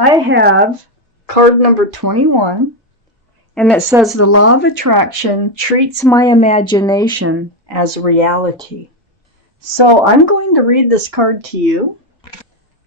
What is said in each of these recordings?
I have card number 21, and it says the law of attraction treats my imagination as reality. So I'm going to read this card to you.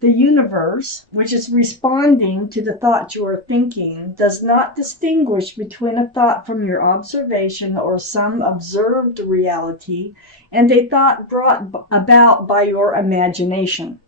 The universe, which is responding to the thought you are thinking, does not distinguish between a thought from your observation or some observed reality and a thought brought about by your imagination.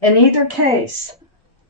In either case,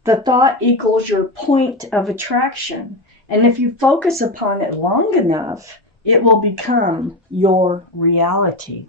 the thought equals your point of attraction, and if you focus upon it long enough, it will become your reality.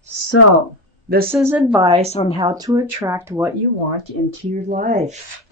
So, this is advice on how to attract what you want into your life.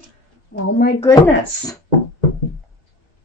Oh my goodness.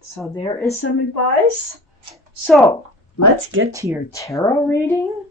So there is some advice. So let's get to your tarot reading.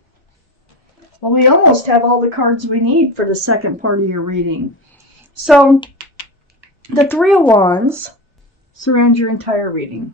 Well, we almost have all the cards we need for the second part of your reading. So the Three of Wands surround your entire reading.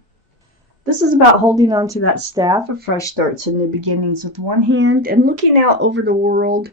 This is about holding on to that staff of fresh starts and new beginnings with one hand and looking out over the world.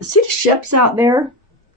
See the ships out there?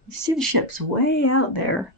You see the ships way out there.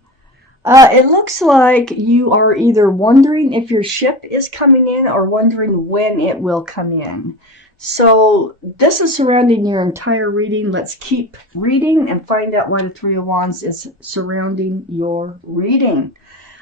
It looks like you are either wondering if your ship is coming in or wondering when it will come in. So this is surrounding your entire reading. Let's keep reading and find out why the Three of Wands is surrounding your reading.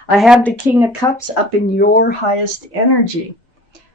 I have the King of Cups up in your highest energy.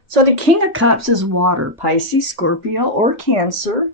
So the King of Cups is water, Pisces, Scorpio, or Cancer.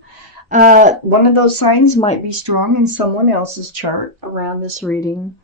One of those signs might be strong in someone else's chart around this reading.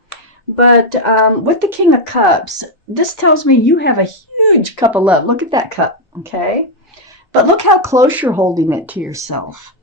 But with the King of Cups, this tells me you have a huge cup of love. Look at that cup, okay? But look how close you're holding it to yourself.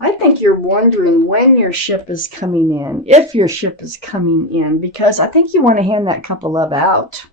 I think you're wondering when your ship is coming in, if your ship is coming in, because I think you want to hand that cup of love out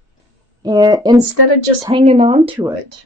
and instead of just hanging on to it.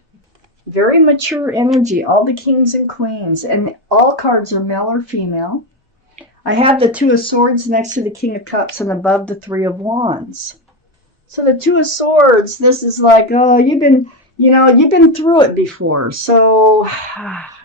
Very mature energy, all the kings and queens, and all cards are male or female. I have the Two of Swords next to the King of Cups and above the Three of Wands. So the Two of Swords, this is like, oh, you've been through it before, so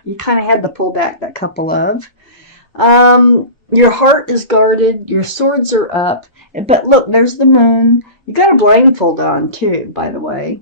you kind of had to pull back that cup of love. Your heart is guarded, your swords are up, but look, there's the moon. You got a blindfold on too, by the way.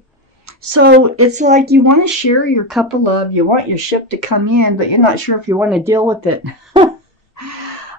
So it's like you want to share your cup of love, you want your ship to come in, but you're not sure if you want to deal with it.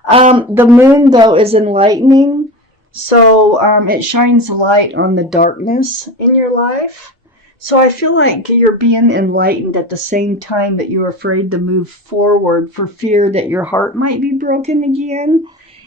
The moon, though, is enlightening, so it shines light on the darkness in your life. So I feel like you're being enlightened at the same time that you're afraid to move forward for fear that your heart might be broken again.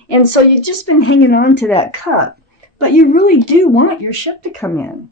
And so you've just been hanging on to that cup. But you really do want your ship to come in.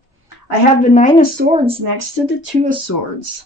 I have the Nine of Swords next to the Two of Swords.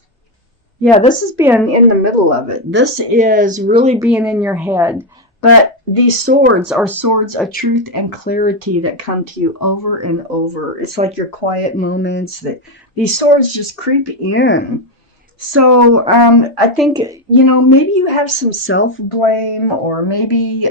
Yeah, this is being in the middle of it. This is really being in your head. But these swords are swords of truth and clarity that come to you over and over. It's like your quiet moments. These swords just creep in. So I think, maybe you have some self-blame, or maybe,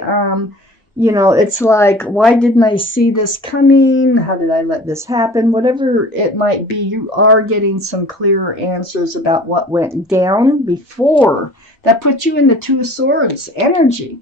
it's like, why didn't I see this coming? How did I let this happen? Whatever it might be, you are getting some clearer answers about what went down before. That puts you in the Two of Swords energy.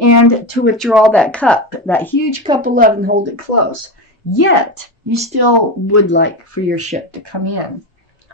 And to withdraw that cup, that huge cup of love, and hold it close. Yet, you still would like for your ship to come in.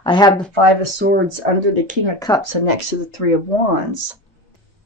I have the Five of Swords under the King of Cups and next to the Three of Wands.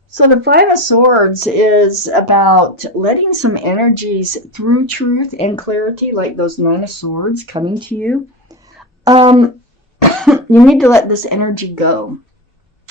So the Five of Swords is about letting some energies through truth and clarity, like those Nine of Swords coming to you. You need to let this energy go.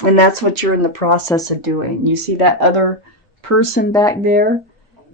And that's what you're in the process of doing. You see that other person back there?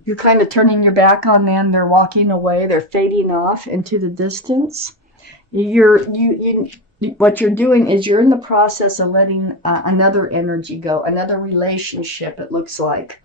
You're kind of turning your back on them. They're walking away. They're fading off into the distance. What you're doing is you're in the process of letting another energy go, another relationship, it looks like,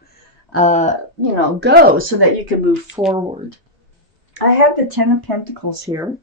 go so that you can move forward. I have the Ten of Pentacles here,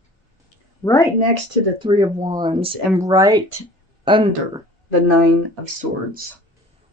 right next to the Three of Wands and right under the Nine of Swords.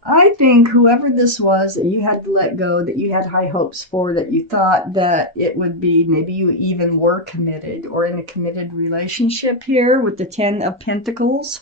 I think whoever this was that you had to let go, that you had high hopes for, that you thought that it would be, maybe you even were committed or in a committed relationship here with the Ten of Pentacles,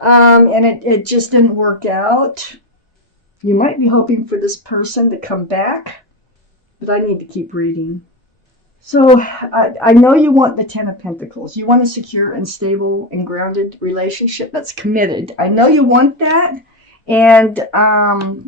and it just didn't work out. You might be hoping for this person to come back, but I need to keep reading. So I know you want the Ten of Pentacles. You want a secure and stable and grounded relationship that's committed. I know you want that. And I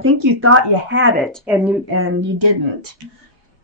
think you thought you had it and you didn't.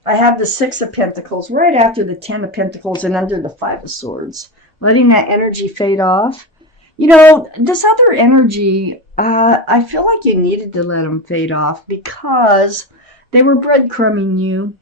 I have the Six of Pentacles right after the Ten of Pentacles and under the Five of Swords. Letting that energy fade off. You know, this other energy, I feel like you needed to let them fade off because they were breadcrumbing you.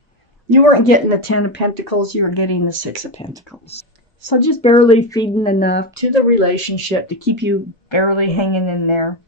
You weren't getting the Ten of Pentacles, you were getting the Six of Pentacles. So just barely feeding enough to the relationship to keep you barely hanging in there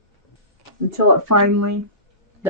until it finally,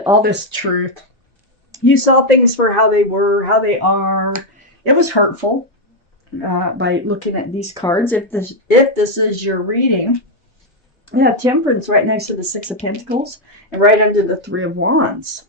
all this truth. You saw things for how they were, how they are. It was hurtful by looking at these cards. If this is your reading, you have Temperance right next to the Six of Pentacles and right under the Three of Wands.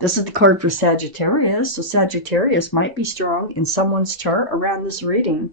This is the card for Sagittarius, so Sagittarius might be strong in someone's chart around this reading.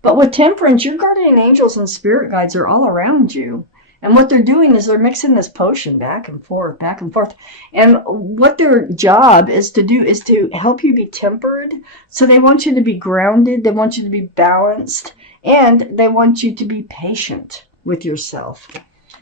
But with Temperance, your guardian angels and spirit guides are all around you. And what they're doing is they're mixing this potion back and forth, back and forth. And what their job is to do is to help you be tempered. So they want you to be grounded, they want you to be balanced, and they want you to be patient with yourself.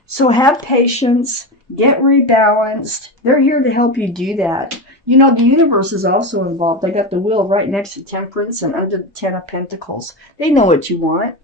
So have patience. Get rebalanced. They're here to help you do that. You know, the universe is also involved. I got the Wheel right next to Temperance and under the Ten of Pentacles. They know what you want.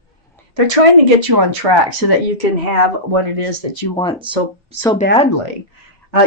They're trying to get you on track so that you can have what it is that you want so badly.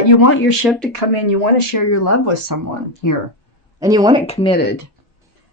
You want your ship to come in. You want to share your love with someone here. And you want it committed.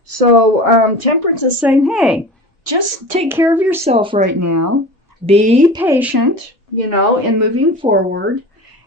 So Temperance is saying, hey, just take care of yourself right now. Be patient, you know, in moving forward.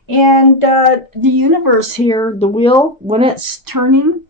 And the universe here, the wheel, when it's turning,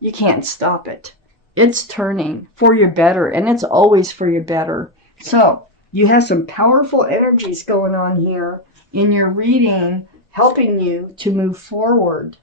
you can't stop it. It's turning for your better, and it's always for your better. So you have some powerful energies going on here in your reading, helping you to move forward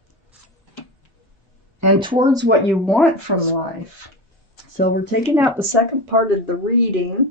and towards what you want from life. So we're taking out the second part of the reading.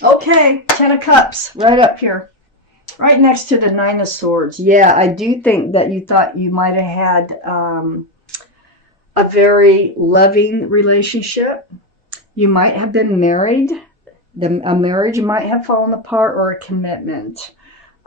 Okay, Ten of Cups, right up here. Right next to the Nine of Swords. Yeah, I do think that you thought you might have had a very loving relationship. You might have been married. A marriage might have fallen apart, or a commitment.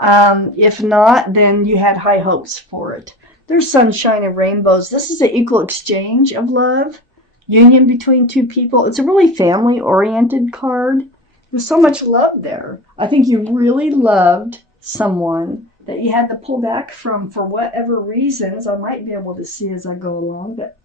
If not, then you had high hopes for it. There's sunshine and rainbows. This is an equal exchange of love, union between two people. It's a really family-oriented card. There's so much love there. I think you really loved someone that you had to pull back from for whatever reasons. I might be able to see as I go along, but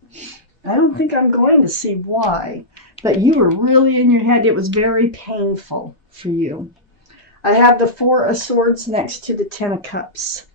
I don't think I'm going to see why. But you were really in your head. It was very painful for you. I have the Four of Swords next to the Ten of Cups.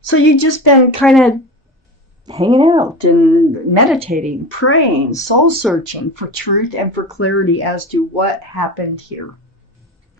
So you've just been kind of hanging out and meditating, praying, soul searching for truth and for clarity as to what happened here.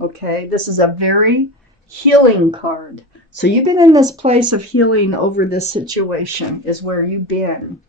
Okay, this is a very healing card. So you've been in this place of healing over this situation is where you've been.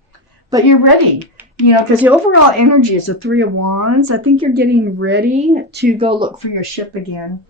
But you're ready, you know, because the overall energy is the Three of Wands. I think you're getting ready to go look for your ship again.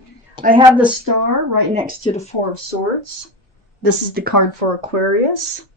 I have the Star right next to the Four of Swords. This is the card for Aquarius.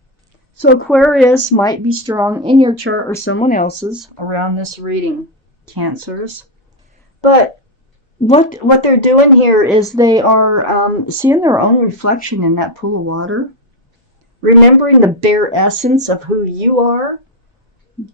So Aquarius might be strong in your chart or someone else's around this reading, Cancers. But what they're doing here is they are seeing their own reflection in that pool of water, remembering the bare essence of who you are,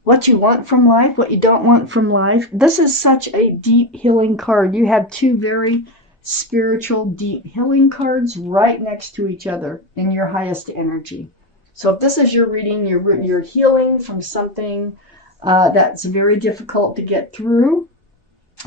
what you want from life, what you don't want from life. This is such a deep healing card. You have two very spiritual, deep healing cards right next to each other in your highest energy. So if this is your reading, you're healing from something that's very difficult to get through,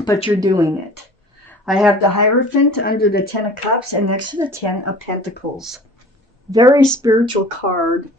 but you're doing it. I have the Hierophant under the Ten of Cups and next to the Ten of Pentacles. Very spiritual card.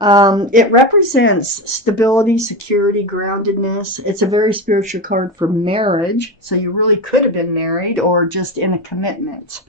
It represents stability, security, groundedness. It's a very spiritual card for marriage. So you really could have been married or just in a commitment.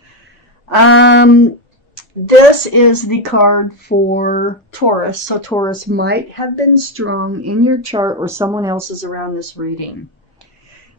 This is the card for Taurus. So Taurus might have been strong in your chart or someone else's around this reading.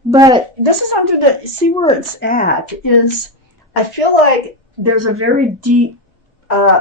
But this is under the, see where it's at is, I feel like there's a very deep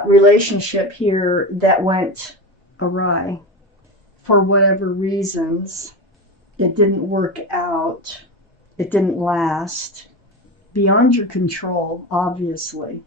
relationship here that went awry for whatever reasons. It didn't work out. It didn't last. Beyond your control, obviously.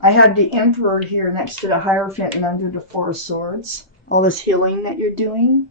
I had the Emperor here next to the Hierophant and under the Four of Swords. All this healing that you're doing.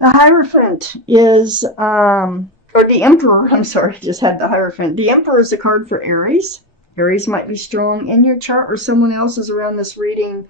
The Hierophant is, or the Emperor, I'm sorry, I just had the Hierophant. The Emperor is a card for Aries. Aries might be strong in your chart or someone else is around this reading.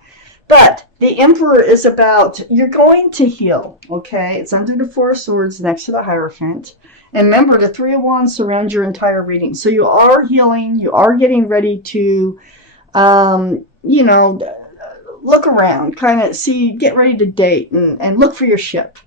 But the Emperor is about, you're going to heal, okay? It's under the Four of Swords next to the Hierophant. And remember, the Three of Wands surrounds your entire reading. So you are healing. You are getting ready to, look around, kind of see, get ready to date and look for your ship.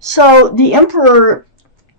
So the Emperor,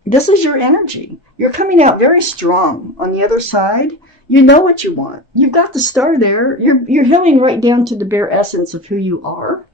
this is your energy. You're coming out very strong on the other side. You know what you want. You've got the star there. You're healing right down to the bare essence of who you are.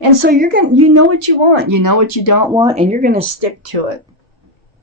And so you know what you want. You know what you don't want, and you're going to stick to it.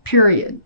Period.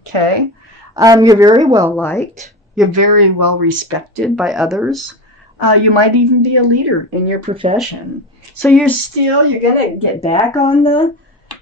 Okay? You're very well liked. You're very well respected by others. You might even be a leader in your profession. So you're going to get back on the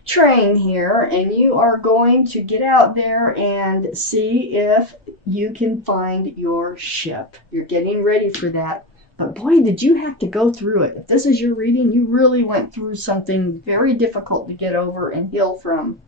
train here, and you are going to get out there and see if you can find your ship. You're getting ready for that. But boy, did you have to go through it. If this is your reading, you really went through something very difficult to get over and heal from.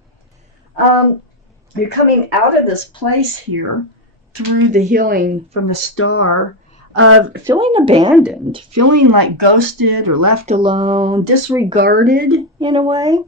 You're coming out of this place here through the healing from the star of feeling abandoned, feeling like ghosted or left alone, disregarded in a way.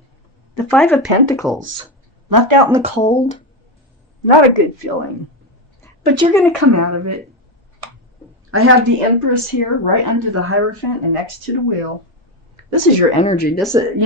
The Five of Pentacles, left out in the cold, not a good feeling. But you're going to come out of it. I have the Empress here right under the Hierophant and next to the Wheel. This is your energy. This is,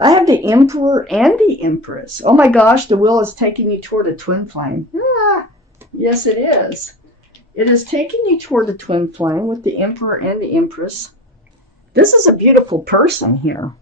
I have the Emperor and the Empress. Oh my gosh, the Wheel is taking you toward a twin flame. Yes, it is. It is taking you toward the twin flame with the Emperor and the Empress. This is a beautiful person here.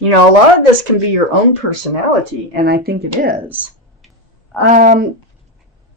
A lot of this can be your own personality, and I think it is.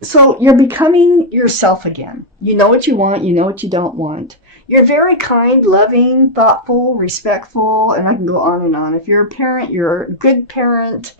So you're becoming yourself again. You know what you want, you know what you don't want. You're very kind, loving, thoughtful, respectful, and I can go on and on. If you're a parent, you're a good parent.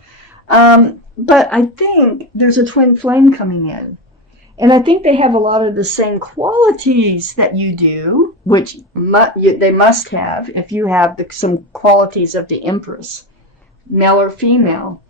But I think there's a twin flame coming in. And I think they have a lot of the same qualities that you do, which they must have if you have some qualities of the Empress, male or female.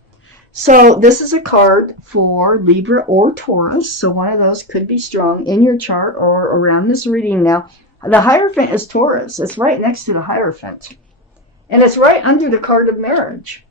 So this is a card for Libra or Taurus. So one of those could be strong in your chart or around this reading now. The Hierophant is Taurus. It's right next to the Hierophant. And it's right under the card of marriage.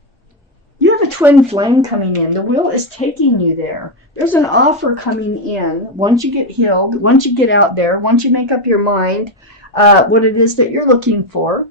You have a twin flame coming in. The Wheel is taking you there. There's an offer coming in once you get healed, once you get out there, once you make up your mind what it is that you're looking for.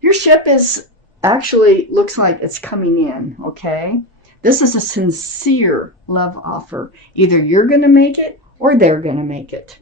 Your ship looks like it's coming in, okay? This is a sincere love offer. Either you're going to make it or they're going to make it.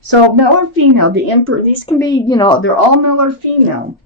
So male or female, the Emperor, these can be, they're all male or female.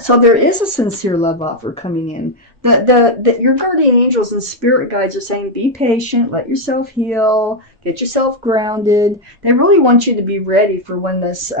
So there is a sincere love offer coming in. Your guardian angels and spirit guides are saying, be patient, let yourself heal, get yourself grounded. They really want you to be ready for when this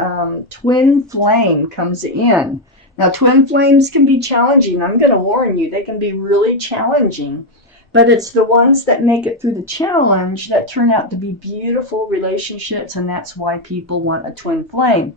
twin flame comes in. Now, twin flames can be challenging. I'm going to warn you, they can be really challenging. But it's the ones that make it through the challenge that turn out to be beautiful relationships, and that's why people want a twin flame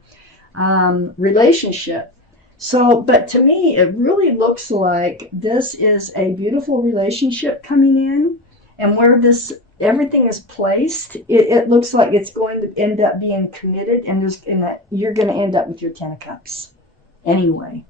relationship. So, but to me, it really looks like this is a beautiful relationship coming in, and where everything is placed, it looks like it's going to end up being committed, and you're going to end up with your Ten of Cups. Anyway,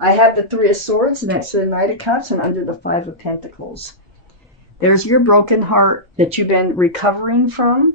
I have the Three of Swords next to the Knight of Cups and under the Five of Pentacles. There's your broken heart that you've been recovering from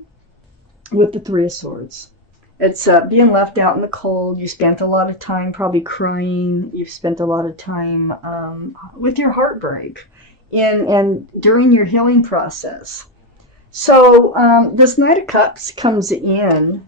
with the Three of Swords. It's being left out in the cold. You spent a lot of time probably crying. You've spent a lot of time with your heartbreak and during your healing process. So this Knight of Cups comes in.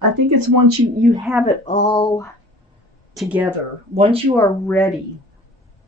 I think it's once you have it all together, once you are ready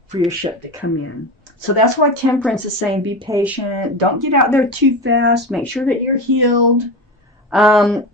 for your ship to come in. So that's why Temperance is saying be patient. Don't get out there too fast. Make sure that you're healed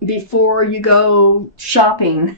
before you go shopping.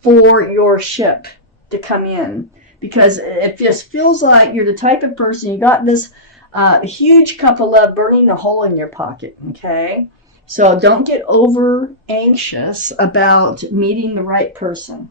for your ship to come in, because it just feels like you're the type of person, you got this huge cup of love burning a hole in your pocket, okay? So don't get over anxious about meeting the right person.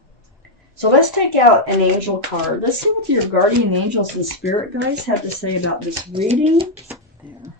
So let's take out an angel card. Let's see what your guardian angels and spirit guides have to say about this reading. There.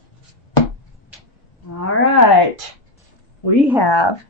All right. We have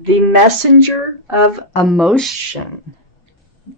the messenger of emotion.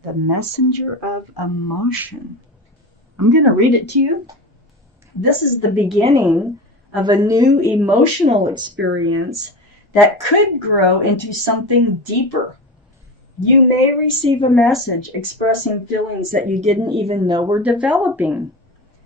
The messenger of emotion. I'm going to read it to you. This is the beginning of a new emotional experience that could grow into something deeper. You may receive a message expressing feelings that you didn't even know were developing.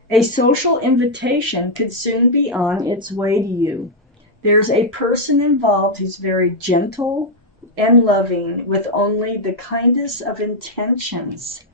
A social invitation could soon be on its way to you. There's a person involved who's very gentle and loving with only the kindest of intentions.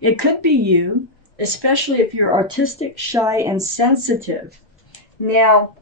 It could be you, especially if you're artistic, shy, and sensitive. Now,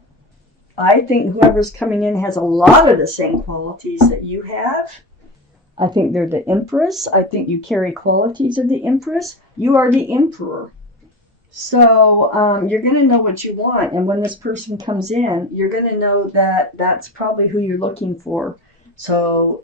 I think whoever's coming in has a lot of the same qualities that you have. I think they're the Empress. I think you carry qualities of the Empress. You are the Emperor. So you're going to know what you want. And when this person comes in, you're going to know that that's probably who you're looking for. So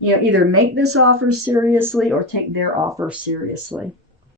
either make this offer seriously or take their offer seriously.